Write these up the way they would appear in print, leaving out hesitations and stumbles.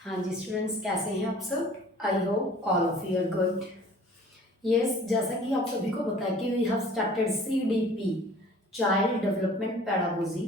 हाँ जी स्टूडेंट्स, कैसे हैं आप सब। I hope all of you are good. Yes, जैसा कि आप सभी को पता है कि we have started CDP, child development pedagogy.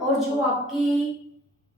और जो आपकी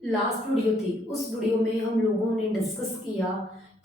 लास्ट वीडियो थी, उस वीडियो में हम लोगों ने डिस्कस किया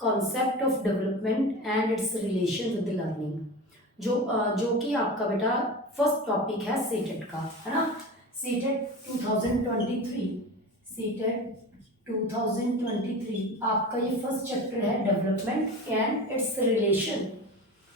concept of development and it's relation with learning, जो कि आपका बेटा फर्स्ट टॉपिक है सीटेट का, है ना। सीटेट 2023, सीटेट 2023 आपका ये फर्स्ट चैप्टर है development and it's relation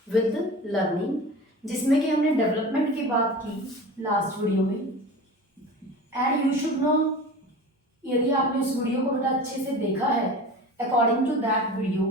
with learning, जिसमें कि हमने डेवलपमेंट की बात की लास्ट वीडियो में। एंड यू शुड नो, यदि आपने उस वीडियो को बड़ा अच्छे से देखा है, अकॉर्डिंग टू दैट वीडियो,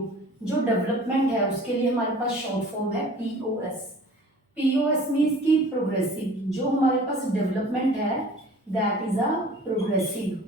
जो डेवलपमेंट है उसके लिए हमारे पास शॉर्ट फॉर्म है POS। POS मीन्स की प्रोग्रेसिव। जो हमारे पास डेवलपमेंट है that is a progressive.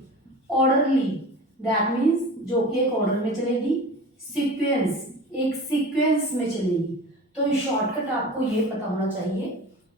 Orderly, that means जो कि एक ऑर्डर में चलेगी। सीक्वेंस, एक सीक्वेंस में चलेगी। तो ये शॉर्टकट आपको ये पता होना चाहिए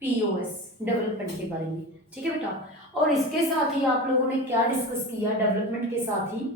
POS डेवलपमेंट के बारे में, ठीक है बेटा। और इसके साथ ही आप लोगों ने क्या डिस्कस किया, डेवलपमेंट के साथ ही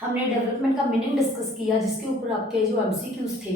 हमने डेवलपमेंट का मीनिंग डिस्कस किया, जिसके ऊपर आपके जो MCQs थे,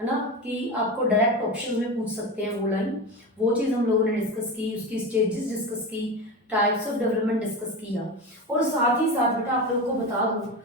है ना, कि आपको डायरेक्ट ऑप्शन में पूछ सकते हैं वो लाइन, वो चीज़ हम लोगों ने डिस्कस की। उसकी स्टेजेस डिस्कस की, टाइप्स ऑफ डेवलपमेंट डिस्कस किया। और साथ ही साथ बेटा आप लोगों को बता दूँ,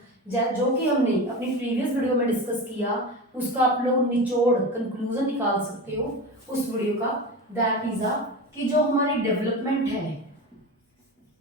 जो कि हमने अपनी प्रीवियस वीडियो में डिस्कस किया, उसका आप लोग निचोड़ कंक्लूजन निकाल सकते हो उस वीडियो का। दैट इज अ कि जो हमारी डेवलपमेंट है,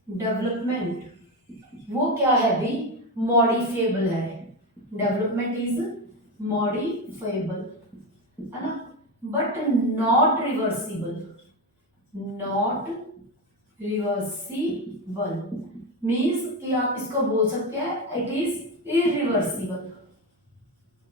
डेवलपमेंट वो क्या है भाई, मॉडिफिएबल है। डेवलपमेंट इज मॉडिफाइबल, है ना, but not reversible. Not reversible means कि आप इसको बोल सकते हैं इट इज इरिवर्सिबल।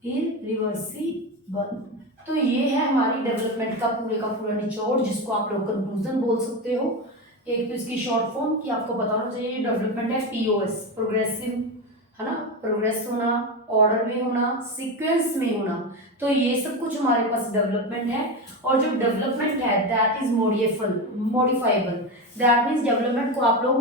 इरिवर्सिबल। तो ये है हमारी डेवलपमेंट का पूरा निचोड़, जिसको आप लोग कंक्लूजन बोल सकते हो। एक तो इसकी शॉर्ट फॉर्म कि आपको पता होना चाहिए डेवलपमेंट है POS, प्रोग्रेसिव, है ना, प्रोग्रेस होना, ऑर्डर में होना, सीक्वेंस में होना। तो ये सब कुछ हमारे पास डेवलपमेंट है। और जो डेवलपमेंट है that is modifiable. That means development को आप लोग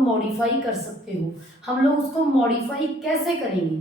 मॉडिफाई कर सकते हो। हम लोग उसको मॉडिफाई कैसे करेंगे,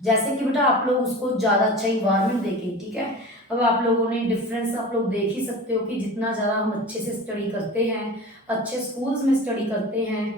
जैसे कि बेटा आप लोग उसको ज़्यादा अच्छा इन्वायरमेंट देखें, ठीक है। अब आप लोगों ने डिफरेंस आप लोग देख ही सकते हो कि जितना ज़्यादा हम अच्छे से स्टडी करते हैं, अच्छे स्कूल्स में स्टडी करते हैं,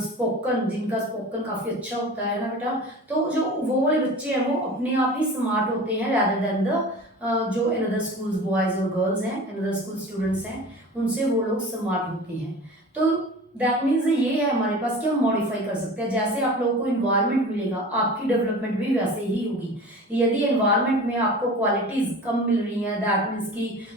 स्पोकन, जिनका स्पोकन काफ़ी अच्छा होता है ना बेटा, तो जो वो वाले बच्चे हैं वो अपने आप ही स्मार्ट होते हैं रैदर देन द जो अनदर स्कूल्स बॉयज़ और गर्ल्स हैं, अनदर स्कूल स्टूडेंट्स हैं, उनसे वो लोग स्मार्ट होते हैं। तो दैट मीन्स ये है हमारे पास कि हम मॉडिफाई कर सकते हैं। जैसे आप लोगों को इन्वायरमेंट मिलेगा, आपकी डेवलपमेंट भी वैसे ही होगी। यदि एनवायरनमेंट में आपको क्वालिटीज़ कम मिल रही हैं, दैट मीन्स कि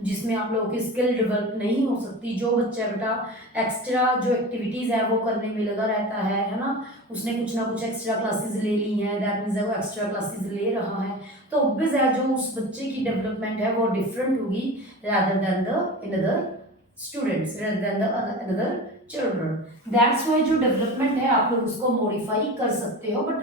जिसमें आप लोगों की स्किल डेवलप नहीं हो सकती, जो बच्चा बेटा एक्स्ट्रा जो एक्टिविटीज़ है वो करने में लगा रहता है ना, उसने कुछ ना कुछ एक्स्ट्रा क्लासेस ले ली हैं, दैट मीन्स वो एक्स्ट्रा क्लासेस ले रहा है, तो ऑब्वियस है जो उस बच्चे की डेवलपमेंट है वो डिफरेंट होगी rather than the another students, rather than the another children. That's why जो डेवलपमेंट है आप लोग उसको मॉडिफाई कर सकते हो, बट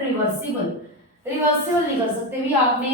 रिवर्सिबल नहीं कर सकते। भी आपने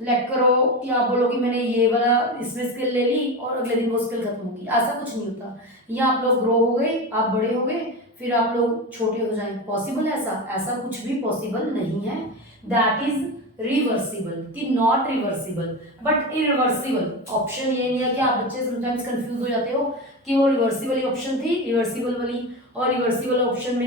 लेट करो कि आप बोलो कि मैंने ये वाला इसमें स्किल ले ली और अगले दिन वो स्किल खत्म होगी, ऐसा कुछ नहीं होता। या आप लोग ग्रो हो गए, आप बड़े हो गए, फिर आप लोग छोटे हो जाएंगे, पॉसिबल है ऐसा? ऐसा कुछ भी पॉसिबल नहीं है। दैट इज रिवर्सिबल कि not reversible but irreversible. Option ये नहीं है कि आप बच्चे समटाइम्स कंफ्यूज हो जाते हो कि वो रिवर्सिबल ऑप्शन थी, रिवर्सिबल वाली, और रिवर्सिबल ऑप्शन में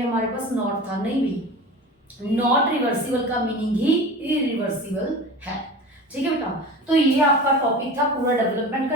हमारे पास नॉट था, नहीं भी। नॉट रिवर्सिबल का मीनिंग ही इरिवर्सिबल है, ठीक है बेटा। तो ये आपका टॉपिक था पूरा डेवलपमेंट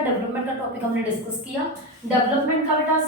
का टॉपिक हमने डिस्कस किया। डेवलपमेंट का बेटा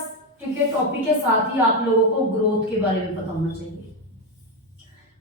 क्योंकि टॉपिक के साथ ही आप लोगों को ग्रोथ के बारे में पता होना चाहिए।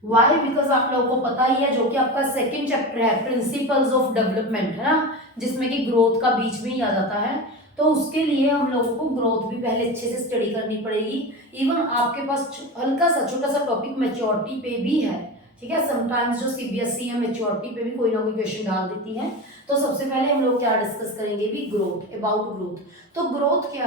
वाई? बिकॉज आप लोगों को पता ही है, जो कि आपका सेकंड चैप्टर है प्रिंसिपल्स ऑफ डेवलपमेंट, है ना, जिसमें कि ग्रोथ का बीच में ही आ जाता है। तो उसके लिए हम लोगों को ग्रोथ भी पहले अच्छे से स्टडी करनी पड़ेगी। इवन आपके पास हल्का सा छोटा सा टॉपिक मैच्योरिटी पे भी है, ठीक है। समटाइम्स जो CBSE है मैच्योरिटी पे भी कोई ना कोई क्वेश्चन डाल देती है। तो सबसे पहले हम लोग क्या डिस्कस करेंगे भी, ग्रोथ, अबाउट ग्रोथ। तो ग्रोथ क्या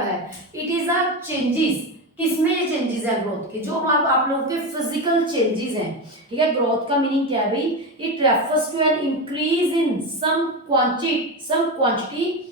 है? It is a changes. किसमें ये चेंजेस है ग्रोथ के? जो आप लोगों के फिजिकल चेंजेस हैं, ठीक है। ग्रोथ का मीनिंग क्या है भाई? It refers to an increase in some quantity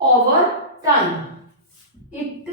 over time. It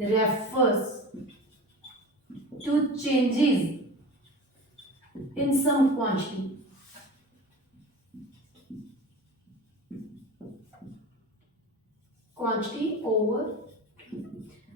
refers to changes in some quantity. Quantity over,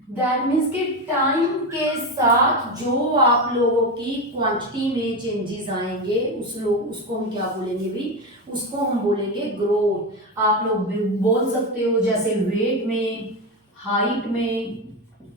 that means कि टाइम के साथ जो आप लोगों की क्वांटिटी में चेंजेस आएंगे उसको हम क्या बोलेंगे भी, उसको हम बोलेंगे ग्रोथ। आप लोग बोल सकते हो जैसे वेट में, हाइट में,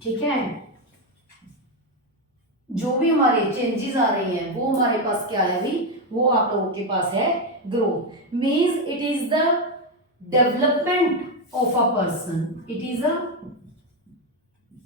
ठीक है, जो भी हमारे चेंजेस आ रहे हैं वो हमारे पास क्या है भी, वो आप लोगों के पास है growth. Means it is the development of a person, it is a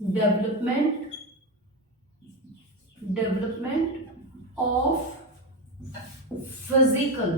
development of physical.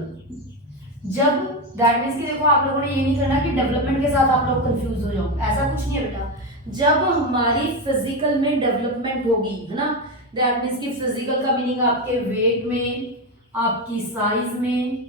जब दैट मीन्स कि देखो आप लोगों ने ये नहीं करना कि डेवलपमेंट के साथ आप लोग कंफ्यूज हो जाओ, ऐसा कुछ नहीं है बेटा। जब हमारी फिजिकल में डेवलपमेंट होगी, है ना, दैट मीन्स कि फिजिकल का मीनिंग आपके वेट में, आपकी साइज में,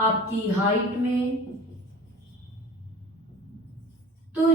आपकी हाइट में, तो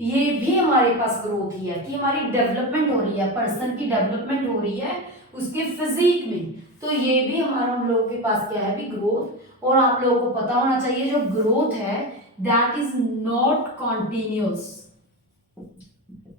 ये भी हमारे पास ग्रोथ ही है कि हमारी डेवलपमेंट हो रही है, पर्सन की डेवलपमेंट हो रही है उसके फिजिक में, तो ये भी हमारा हम लोगों के पास क्या है भी ग्रोथ। और आप लोगों को पता होना चाहिए जो ग्रोथ है that is not continuous,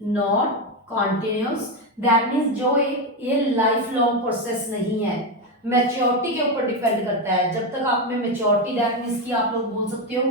not continuous, that means जो एक ये लाइफ लॉन्ग प्रोसेस नहीं है, मैच्योरिटी के ऊपर डिपेंड करता है। जब तक आप में मैच्योरिटी, दैट मीन्स कि आप लोग बोल सकते हो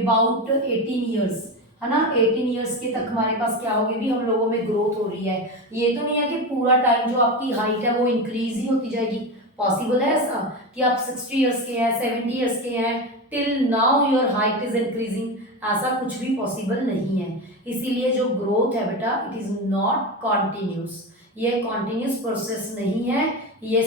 अबाउट 18 ईयर्स, है ना, 18 ईयर्स के तक हमारे पास क्या होगी भी, हम लोगों में ग्रोथ हो रही है। ये तो नहीं है कि पूरा टाइम जो आपकी हाइट है वो इंक्रीज ही होती जाएगी, पॉसिबल है ऐसा कि आप 60 ईयर्स के हैं, 70 ईयर्स के हैं, till now your height is increasing, ऐसा कुछ भी पॉसिबल नहीं है। इसीलिए जो ग्रोथ है बेटा इट इज नॉट कॉन्टिन्यूस, ये कॉन्टिन्यूस प्रोसेस नहीं है, ये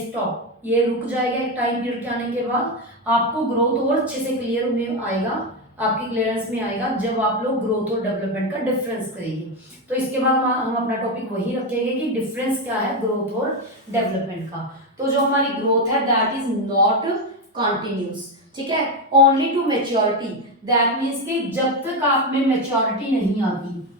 स्टॉप, ये रुक जाएगा एक टाइम पीरियड के आने के बाद। आपको ग्रोथ और अच्छे से क्लियर में आएगा, आपकी क्लियरेंस में आएगा जब आप लोग ग्रोथ और डेवलपमेंट का डिफरेंस करेंगे। तो इसके बाद हम अपना टॉपिक वही रखेंगे कि डिफरेंस क्या है ग्रोथ और डेवलपमेंट का। तो जो हमारी ग्रोथ है दैट इज नॉट कॉन्टिन्यूस, ठीक है, only to maturity, that means कि जब तक आप में मैच्योरिटी नहीं आती,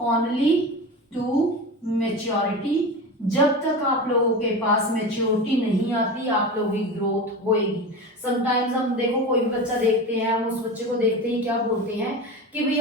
ओनली टू मैच्योरिटी, जब तक आप लोगों के पास मैच्योरिटी नहीं आती आप लोगों की ग्रोथ होएगी। समटाइम्स हम देखो कोई भी बच्चा देखते हैं, हम उस बच्चे को देखते ही क्या बोलते हैं कि भाई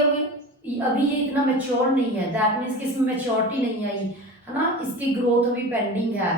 अभी ये इतना मैच्योर नहीं है, दैट मीन्स कि इसमें मैच्योरिटी नहीं आई, है ना, इसकी ग्रोथ अभी पेंडिंग है,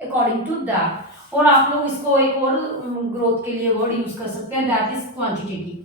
अकॉर्डिंग टू दैट। और आप लोग इसको एक और ग्रोथ के लिए वर्ड यूज कर सकते हैं, that is quantitative.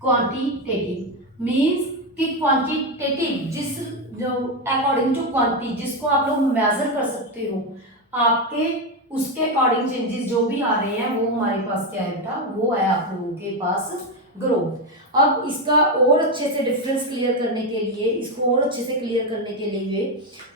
Quantitative means कि क्वांटिटेटिव जिस जो अकॉर्डिंग टू क्वांटिटी, जिसको आप लोग मेजर कर सकते हो, आपके उसके अकॉर्डिंग चेंजेस जो भी आ रहे हैं वो हमारे पास क्या है बेटा, वो है आप लोगों के पास ग्रोथ। अब इसका और अच्छे से डिफरेंस क्लियर करने के लिए, इसको और अच्छे से क्लियर करने के लिए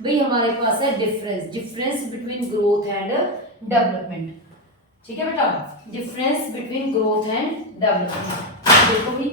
भाई हमारे पास है difference between growth and development, ठीक है बेटा, difference between growth and development. देखो भी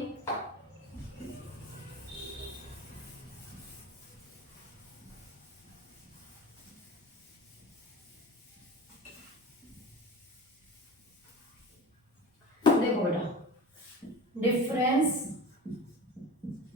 difference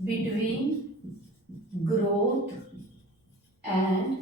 between growth and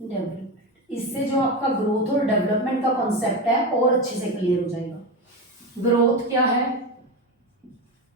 development, इससे जो आपका ग्रोथ और डेवलपमेंट का कॉन्सेप्ट है और अच्छे से क्लियर हो जाएगा। ग्रोथ क्या है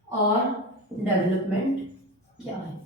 और डेवलपमेंट क्या है।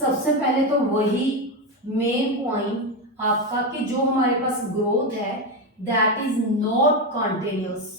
सबसे पहले तो वही मेन पॉइंट आपका कि जो हमारे पास ग्रोथ है that is not continuous,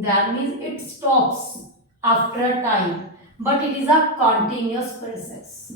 that means it stops after a time but it is a continuous process।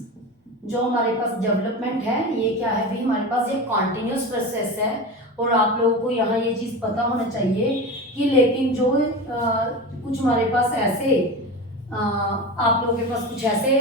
जो हमारे पास डेवलपमेंट है ये क्या है भी, हमारे पास ये कॉन्टिन्यूस प्रोसेस है। और आप लोगों को यहाँ ये चीज़ पता होना चाहिए कि लेकिन जो कुछ हमारे पास ऐसे आप लोगों के पास कुछ ऐसे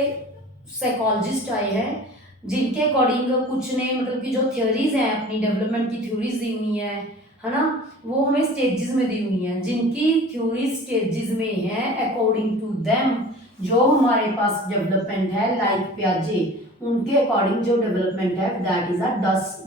साइकोलॉजिस्ट आए हैं जिनके अकॉर्डिंग कुछ ने मतलब कि जो थ्योरीज हैं अपनी डेवलपमेंट की थ्योरीज दी हुई है ना, वो हमें स्टेजेस में दी हुई हैं, जिनकी थ्योरी स्टेजेस में है अकॉर्डिंग टू देम जो हमारे पास डेवलपमेंट है, लाइक प्याजे उनके अकॉर्डिंग जो डेवलपमेंट है that is a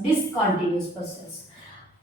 discontinuous process.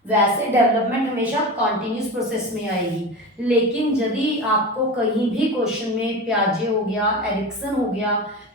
वैसे डेवलपमेंट हमेशा कॉन्टिन्यूस प्रोसेस में आएगी, लेकिन यदि आपको कहीं भी क्वेश्चन में प्याजे हो गया, एरिक्सन हो गया,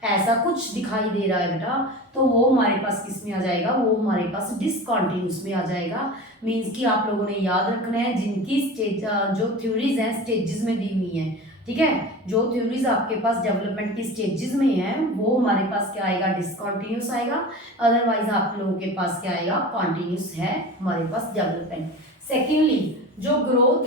ऐसा कुछ दिखाई दे रहा है बेटा, तो वो हमारे पास किस में आ जाएगा, वो हमारे पास डिसकंटिन्यूस में आ जाएगा। मीन्स कि आप लोगों ने याद रखना है जिनकी स्टेज जो थ्योरीज हैं स्टेजेस में दी हुई हैं, ठीक है, जो थ्योरीज आपके पास डेवलपमेंट की स्टेजेस में है वो हमारे पास क्या आएगा, डिसकंटिन्यूस आएगा। अदरवाइज आप लोगों के पास क्या आएगा, कॉन्टिन्यूस है हमारे पास डेवलपमेंट। सेकेंडली जो ग्रोथ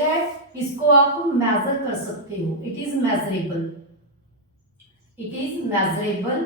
है इसको आप मेजर कर सकते हो, it is measurable, it is measurable,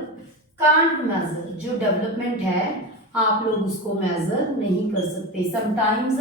can't measure. जो डेवलपमेंट है आप लोग उसको मेजर नहीं कर सकते। समटाइम्स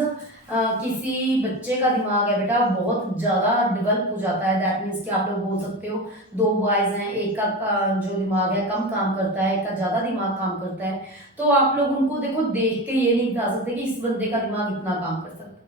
किसी बच्चे का दिमाग है बेटा बहुत ज़्यादा डेवलप हो जाता है, दैट मीन्स कि आप लोग बोल सकते हो दो बॉयज़ हैं, एक का जो दिमाग है कम काम करता है, एक का ज़्यादा दिमाग काम करता है, तो आप लोग उनको देखो देख के ये नहीं बता सकते कि इस बंदे का दिमाग इतना काम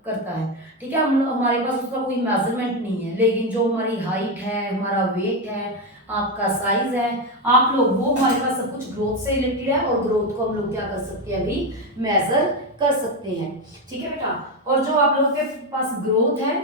करता है, ठीक है। हमारे पास उसका कोई मेजरमेंट नहीं है, लेकिन जो हमारी हाइट है, हमारा वेट है, आपका साइज है, आप लोग वो हमारे पास सब कुछ ग्रोथ से रिलेटेड है और ग्रोथ को हम लोग क्या कर सकते हैं, अभी मेजर कर सकते हैं, ठीक है बेटा। और जो आप लोगों के पास ग्रोथ है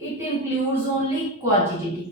इट इंक्लूड्स ओनली क्वांटिटेटिव।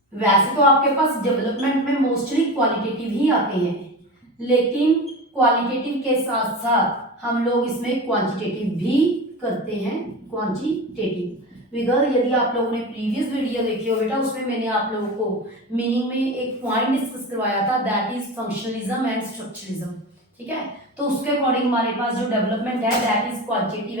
वैसे तो आपके पास डेवलपमेंट में मोस्टली क्वालिटेटिव ही आते हैं, लेकिन क्वालिटेटिव के साथ साथ हम लोग इसमें क्वांटिटेटिव भी करते हैं, क्वांटिटेटिव। बिकॉज यदि आप लोगों ने प्रीवियस वीडियो देखी हो बेटा उसमें मैंने आप लोगों को मीनिंग में एक पॉइंट डिस्कस करवाया था, that is functionalism and structuralism, ठीक है। तो उसके अकॉर्डिंग हमारे पास जो डेवलपमेंट है that is quantitative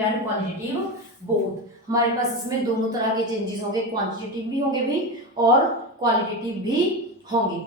and qualitative both. हमारे पास इसमें दोनों तरह के चेंजेस होंगे, क्वांटिटेटिव भी होंगे भी और क्वालिटेटिव भी होंगे।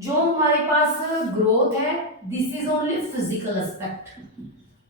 जो हमारे पास ग्रोथ है this is only physical aspect,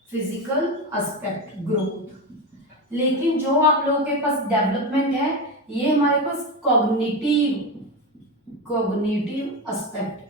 physical aspect growth. लेकिन जो आप लोगों के पास डेवलपमेंट है ये हमारे पास कॉग्निटिव एस्पेक्ट,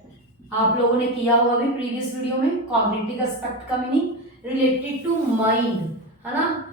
आप लोगों ने किया होगा भी प्रीवियस वीडियो में। कॉग्निटिव एस्पेक्ट का मीनिंग रिलेटेड टू माइंड, है ना,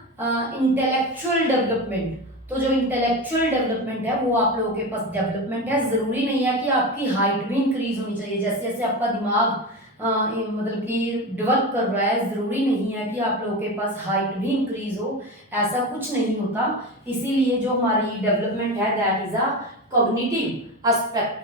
इंटेलेक्चुअल डेवलपमेंट। तो जो इंटेलेक्चुअल डेवलपमेंट है वो आप लोगों के पास डेवलपमेंट है। जरूरी नहीं है कि आपकी हाइट भी इंक्रीज होनी चाहिए, जैसे जैसे आपका दिमाग मतलब कि डेवलप कर रहा है, जरूरी नहीं है कि आप लोगों के पास हाइट भी इंक्रीज हो, ऐसा कुछ नहीं होता। इसीलिए जो हमारी डेवलपमेंट है that is a cognitive aspect,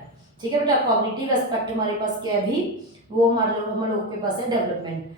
ठीक है बेटा। कॉग्निटिव एस्पेक्ट हमारे पास क्या है भी, वो हम लोगों के पास है डेवलपमेंट।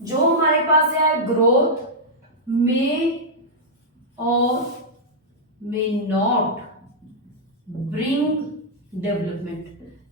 जो हमारे पास है ग्रोथ में और मे नॉट ब्रिंग डेवलपमेंट।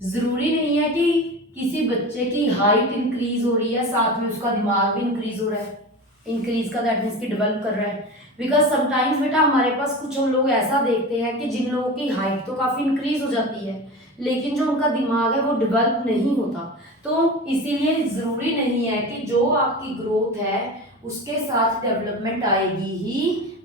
जरूरी नहीं है कि किसी बच्चे की हाइट इंक्रीज हो रही है साथ में उसका दिमाग भी इंक्रीज हो रहा है, इंक्रीज का दैट मीन्स की डेवलप कर रहा है। बिकॉज समटाइम्स बेटा हमारे पास कुछ हम लोग ऐसा देखते हैं कि जिन लोगों की हाइट तो काफी इंक्रीज हो जाती है लेकिन जो उनका दिमाग है वो डेवलप नहीं होता। तो इसीलिए जरूरी नहीं है कि जो आपकी ग्रोथ है उसके साथ डेवलपमेंट आएगी ही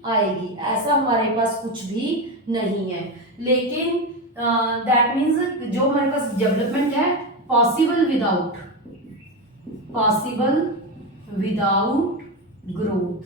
आएगी, ऐसा हमारे पास कुछ भी नहीं है। लेकिन दैट मीन्स जो हमारे पास डेवलपमेंट है पॉसिबल विदाउट ग्रोथ।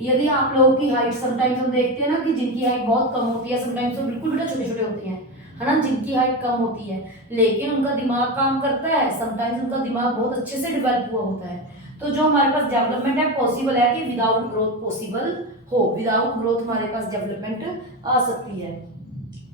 यदि आप लोगों की हाइट समटाइम्स हम देखते हैं ना कि जिनकी हाइट बहुत कम होती है, समटाइम्स तो बिल्कुल बेटा छोटे छोटे होते हैं, है ना, जिनकी हाइट कम होती है लेकिन उनका दिमाग काम करता है, समटाइम्स उनका दिमाग बहुत अच्छे से डेवलप हुआ होता है। तो जो हमारे पास डेवलपमेंट है पॉसिबल है कि विदाउट ग्रोथ पॉसिबल हो, विदाउट ग्रोथ हमारे पास डेवलपमेंट आ सकती है,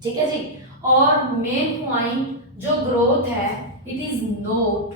ठीक है जी। और मेन पॉइंट जो ग्रोथ है it is not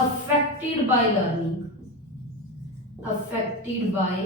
affected by learning, affected by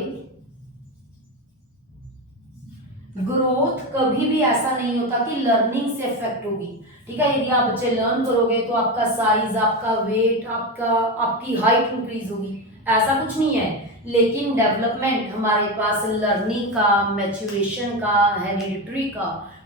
growth कभी भी ऐसा नहीं होता कि लर्निंग से अफेक्ट होगी, ठीक है। यदि आप बच्चे लर्न करोगे तो आपका साइज, आपका वेट, आपकी हाइट इंक्रीज होगी, ऐसा कुछ नहीं है। लेकिन डेवलपमेंट हमारे पास लर्निंग का, मैच्योरेशन का, हेरिडिटरी का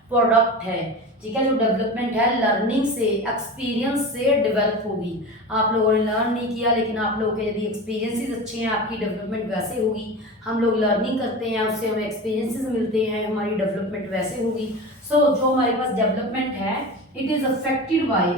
प्रोडक्ट है, ठीक है। जो डेवलपमेंट है लर्निंग से, एक्सपीरियंस से डेवलप होगी। आप लोगों ने लर्न नहीं किया लेकिन आप लोगों के यदि एक्सपीरियंसेस अच्छे हैं आपकी डेवलपमेंट वैसे होगी। हम लोग लर्निंग करते हैं उससे हमें एक्सपीरियंसेस मिलते हैं, हमारी डेवलपमेंट वैसे होगी। सो जो हमारे पास डेवलपमेंट है it is affected by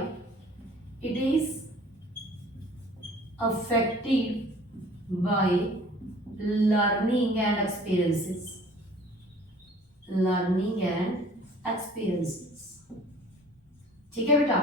learning and experiences, ठीक है बेटा।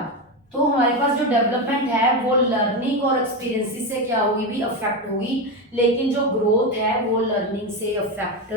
तो हमारे पास जो डेवलपमेंट है वो लर्निंग और एक्सपीरियंसेस से क्या होगी भी अफेक्ट होगी, लेकिन जो ग्रोथ है वो लर्निंग से अफेक्ट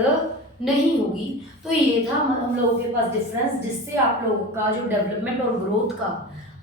नहीं होगी। तो ये था हम लोगों के पास डिफरेंस, जिससे आप लोगों का जो डेवलपमेंट और ग्रोथ का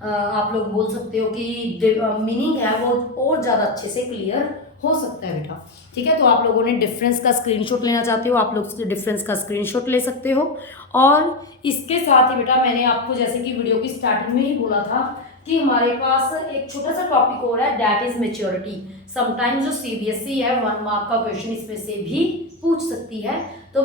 आप लोग बोल सकते हो कि मीनिंग है वो और ज़्यादा अच्छे से क्लियर हो सकता है बेटा। ठीक है, तो आप लोगों ने डिफरेंस का स्क्रीनशॉट लेना चाहते हो, आप लोग डिफरेंस का स्क्रीनशॉट ले सकते हो। और इसके साथ ही बेटा मैंने आपको जैसे कि वीडियो की स्टार्टिंग में ही बोला था कि हमारे पास एक छोटा सा टॉपिक और है, दैट इज मैच्योरिटी। समटाइम्स जो सीबीएसई है 1 मार्क का क्वेश्चन इसमें से भी पूछ सकती है। तो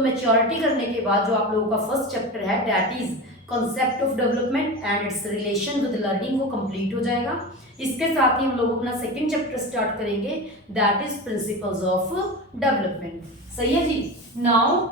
मैच्योरिटी करने के बाद जो आप लोगों का फर्स्ट चैप्टर है that is concept of development and it's relation with learning, वो कंप्लीट हो जाएगा। इसके साथ ही हम लोग अपना सेकंड चैप्टर स्टार्ट करेंगे, that is principles of development. सही है जी। नाउ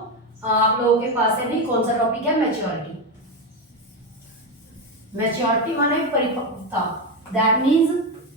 आप लोगों के पास है भी कौन सा टॉपिक है, मैच्योरिटी। मैच्योरिटी माने परिपक्वता, दैट मीन्स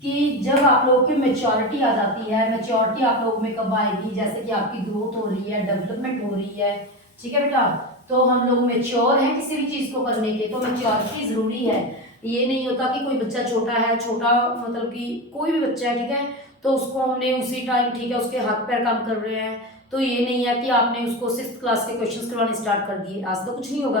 कि जब आप लोगों की मैच्योरिटी आ जाती है। मैच्योरिटी आप लोगों में कब आएगी, जैसे कि आपकी ग्रोथ हो रही है, डेवलपमेंट हो रही है, ठीक है बेटा। तो हम लोग मैच्योर हैं किसी भी चीज को करने के, तो मैच्योरिटी जरूरी है। ये नहीं होता कि कोई बच्चा छोटा है, छोटा मतलब कि कोई भी बच्चा है, ठीक है, तो उसको हमने उसी टाइम, ठीक है, उसके हाथ पैर काम कर रहे हैं, तो ये नहीं है कि आपने उसको 6th क्लास के क्वेश्चंस करवाने स्टार्ट कर दिए, आज तो कुछ नहीं होगा।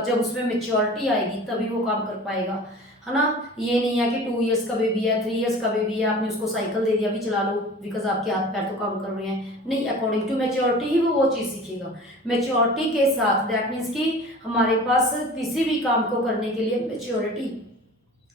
जब उसमें मैच्योरिटी आएगी तभी वो काम कर पाएगा, है ना। ये नहीं है कि 2 इयर्स का बेबी है, 3 इयर्स का बेबी है, आपने उसको साइकिल दे दिया भी चला लो बिकॉज आपके हाथ पैर तो काम कर रहे हैं, नहीं। अकॉर्डिंग टू मैच्योरिटी ही वो चीज़ सीखेगा। मैच्योरिटी के साथ दैट मीन्स कि हमारे पास किसी भी काम को करने के लिए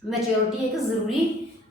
मैच्योरिटी एक ज़रूरी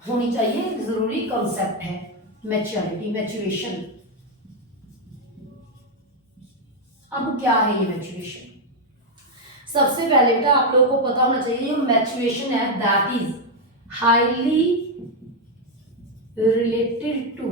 होनी चाहिए, ज़रूरी कॉन्सेप्ट है मैच्योरिटी, मैच्योरेशन। अब क्या है ये मैच्योरेशन? सबसे पहले बेटा आप लोगों को पता होना चाहिए जो मैच्योरेशन है that is highly related to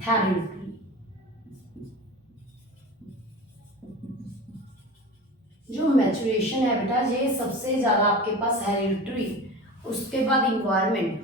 heredity. जो मैच्योरेशन है बेटा ये सबसे ज्यादा आपके पास हेरिडिटरी, उसके बाद इन्वायरमेंट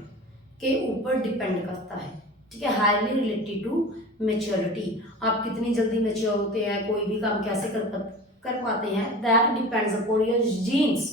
के ऊपर डिपेंड करता है, ठीक है। हाईली रिलेटेड टू मैच्योरिटी, आप कितनी जल्दी मैच्योर होते हैं, कोई भी काम कैसे कर पाते हैं, that depends upon your genes,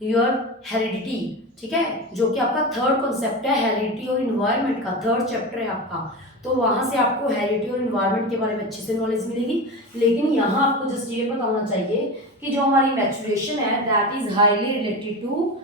your heredity, ठीक है। जो कि आपका थर्ड कॉन्सेप्ट है, हेरिडिटी और इन्वायरमेंट का थर्ड चैप्टर है आपका। तो वहां से आपको हेरिडिटी और इन्वायरमेंट के बारे में अच्छे से नॉलेज मिलेगी। लेकिन यहाँ आपको जस्ट ये पता होना चाहिए कि जो हमारी मैच्योरेशन है that is highly related to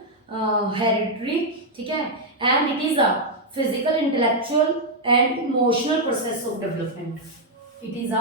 hereditary, ठीक है, and it is a physical, intellectual and emotional process of development. It is a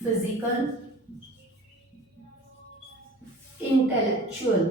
physical, intellectual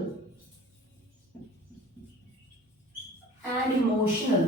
and emotional।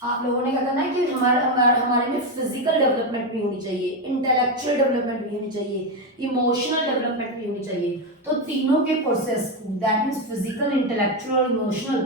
आप लोगों ने क्या करना है कि हमारे में फिजिकल डेवलपमेंट भी होनी चाहिए, इंटेलेक्चुअल डेवलपमेंट भी होनी चाहिए, इमोशनल डेवलपमेंट भी होनी चाहिए। तो तीनों के process, that means physical, intellectual और emotional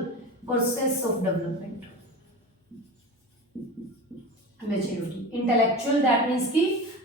process of development. Maturity intellectual that means की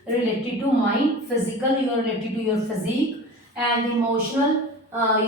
related to mind, physical you are related to your physique, and emotional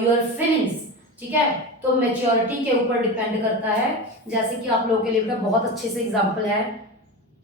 your feelings, ठीक है। तो मैच्योरिटी के ऊपर डिपेंड करता है। जैसे कि आप लोगों के लिए बहुत अच्छे से एग्जांपल है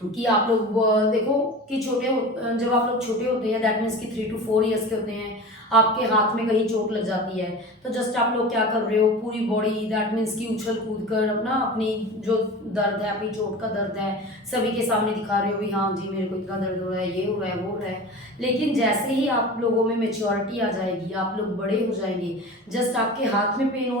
कि आप लोग देखो कि जब आप लोग छोटे होते हैं दैट मीन्स कि 3 to 4 ईयर्स के होते हैं, आपके हाथ में कहीं चोट लग जाती है, तो जस्ट आप लोग क्या कर रहे हो, पूरी बॉडी दैट मीन्स कि उछल कूद कर अपना अपनी जो दर्द है, अपनी चोट का दर्द है सभी के सामने दिखा रहे हो भी हाँ जी मेरे को इतना दर्द हो रहा है, ये हो रहा है, वो हो रहा है। लेकिन जैसे ही आप लोगों में मैच्योरिटी आ जाएगी, आप लोग बड़े हो जाएंगे, जस्ट आपके हाथ में पेन हो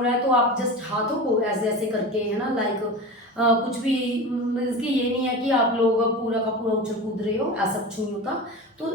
रहा है तो आप जस्ट हाथों को ऐसे ऐसे करके, है ना, लाइक कुछ भी मीन्स कि ये नहीं है कि आप लोग पूरा का पूरा उछल कूद रहे हो, ऐसा कुछ नहीं होता। तो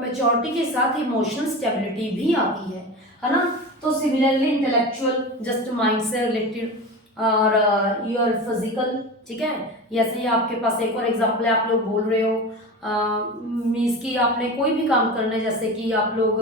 मैच्योरिटी के साथ इमोशनल स्टेबिलिटी भी आती है ना। तो सिमिलरली इंटेलेक्चुअल जस्ट माइंड से रिलेटेड और योर फिजिकल, ठीक है। जैसे ही आपके पास एक और एग्जांपल है, आप लोग बोल रहे हो मीन्स कि आपने कोई भी काम करना है, जैसे कि आप लोग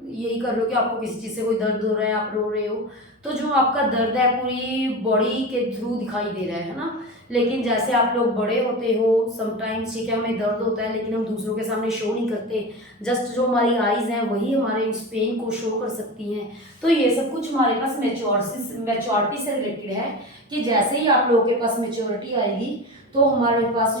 यही कर रहे हो कि आपको किसी चीज़ से कोई दर्द हो रहा है, आप रो रहे हो, तो जो आपका दर्द है पूरी बॉडी के थ्रू दिखाई दे रहा है ना। लेकिन जैसे आप लोग बड़े होते हो समटाइम्स, ठीक है, हमें दर्द होता है लेकिन हम दूसरों के सामने शो नहीं करते, जस्ट जो हमारी आईज हैं वही हमारे उस पेन को शो कर सकती हैं। तो ये सब कुछ हमारे पास मैच्योरिटी से रिलेटेड है कि जैसे ही आप लोगों के पास मैच्योरिटी आएगी तो हमारे पास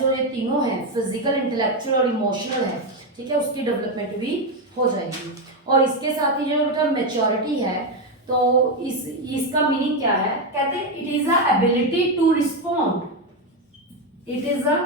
जो ये तीनों हैं, फिजिकल, इंटेलेक्चुअल और इमोशनल है, ठीक है, उसकी डेवलपमेंट भी हो जाएगी। और इसके साथ ही जो बेटा मैच्योरिटी है तो इसका मीनिंग क्या है, कहते हैं it is a ability to respond, it is a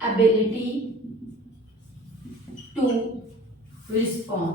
ability to respond.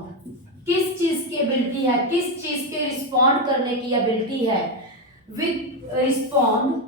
किस चीज की एबिलिटी है, किस चीज के रिस्पॉन्ड करने की एबिलिटी है, with respond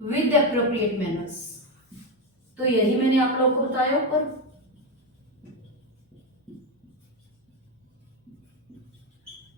with appropriate manners. तो यही मैंने आप लोगों को बताया ऊपर।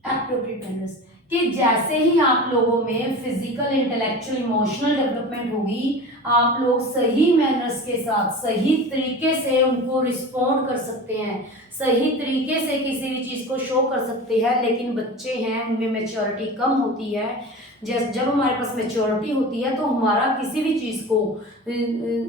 एप्रोप्रिएट मैनर्स कि जैसे ही आप लोगों में फिजिकल, इंटेलेक्चुअल, इमोशनल डेवलपमेंट होगी, आप लोग सही मैनर्स के साथ सही तरीके से उनको रिस्पॉन्ड कर सकते हैं, सही तरीके से किसी भी चीज़ को शो कर सकते हैं। लेकिन बच्चे हैं, उनमें मैच्योरिटी कम होती है। जब हमारे पास मैच्योरिटी होती है तो हमारा किसी भी चीज़ को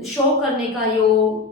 शो करने का जो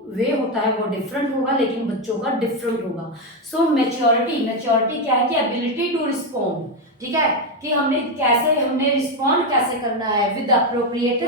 वे होता है वो डिफरेंट होगा, लेकिन बच्चों का डिफरेंट होगा। सो मैच्योरिटी क्या है कि एबिलिटी टू रिस्पॉन्ड, ठीक है, कि हमने रिस्पॉन्ड कैसे करना है विद अप्रोप्रिएट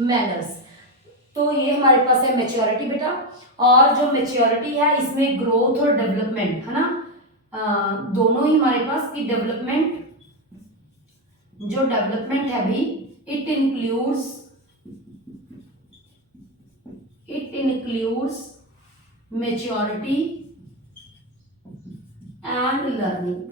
मैनर्स। तो ये हमारे पास है मैच्योरिटी बेटा। और जो मैच्योरिटी है इसमें ग्रोथ और डेवलपमेंट है ना, दोनों ही हमारे पास की डेवलपमेंट, जो डेवलपमेंट है भी it includes maturity and learning.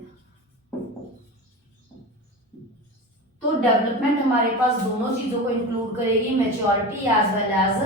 तो डेवलपमेंट हमारे पास दोनों चीजों को इंक्लूड करेगी, maturity as well as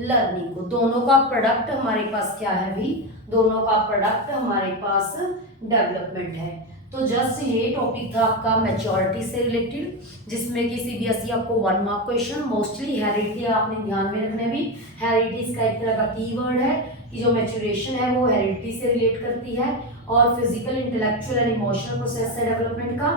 learning को। दोनों का प्रोडक्ट हमारे पास क्या है भी, दोनों का प्रोडक्ट हमारे पास डेवलपमेंट है। तो जस्ट ये टॉपिक था आपका मैच्योरिटी से रिलेटेड, जिसमें कि सीबीएसई आपको 1 मार्क क्वेश्चन, मोस्टली हेरिडिटी आपने ध्यान में रखना भी। हेरिडिटी इसका एक तरह का कीवर्ड है कि जो मैच्योरेशन है वो हेरिडिटी से रिलेट करती है। और physical, intellectual and emotional process से डेवलपमेंट का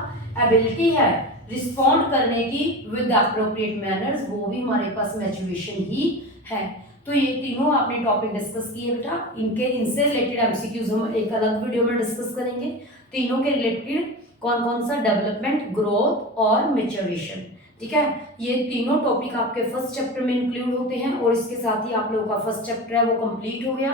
एबिलिटी है रिस्पॉन्ड करने की विद अप्रोप्रिएट मैनर्स, वो भी हमारे पास मैच्योरेशन ही है। तो ये तीनों आपने टॉपिक डिस्कस किए बेटा। इनसे रिलेटेड एमसीक्यूज हम एक अलग वीडियो में डिस्कस करेंगे। तीनों के रिलेटेड कौन कौन सा, डेवलपमेंट, ग्रोथ और मैच्योरेशन, ठीक है। ये तीनों टॉपिक आपके फर्स्ट चैप्टर में इंक्लूड होते हैं और इसके साथ ही आप लोगों का फर्स्ट चैप्टर है वो कंप्लीट हो गया।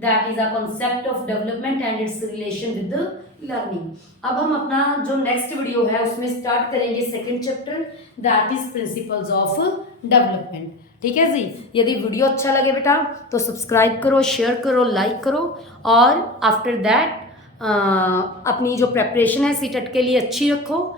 That is a concept of development and it's relation with learning. अब हम अपना जो नेक्स्ट वीडियो है उसमें स्टार्ट करेंगे second chapter, that is principles of development, ठीक है जी। यदि वीडियो अच्छा लगे बेटा तो सब्सक्राइब करो, शेयर करो, लाइक करो। और आफ्टर दैट अपनी जो प्रेपरेशन है सीटेट के लिए अच्छी रखो।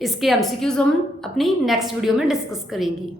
इसके एमसीक्यूज हम अपनी नेक्स्ट वीडियो में डिस्कस करेंगे।